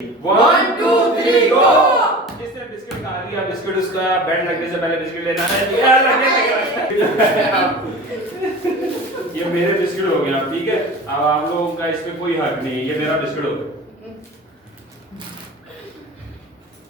1 2 3 गो। जिसने बिस्किट खा लिया, बिस्किट उसका बेड लगने से पहले बिस्किट लेना है। यार लगने लगा। ये मेरे बिस्किट हो गया, ठीक है। अब आप लोगों का इस पे कोई हक नहीं है, ये मेरा बिस्किट हो गया।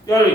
चलो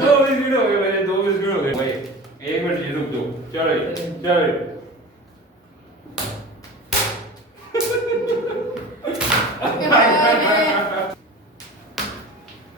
दो बिस्किट हो गए मेरे, 2 बिस्किट हो गए भाई। 1 मिनट रुक दो। चलो चलो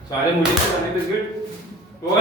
सारे मुझे तो खाने बिस्किट वो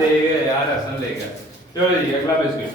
ले गए यार, हसन ले गया। चलो जी अगला बिस्किट।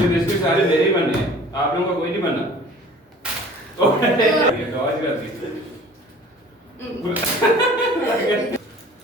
ये बिस्किट सारे मेरे ही बनने हैं, आप लोगों का कोई नहीं बनना। आवाज कर दी।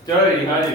चलो जी हाँ जी।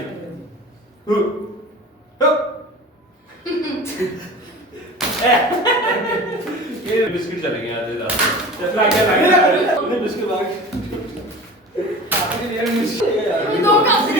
ये बिस्किट चले गए आधे चला गया बिस्किट भाग। दो कब से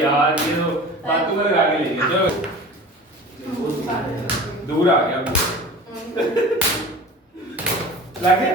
यार ये तो बातों में लगा के लेंगे। चलो दूर आ गया। लगे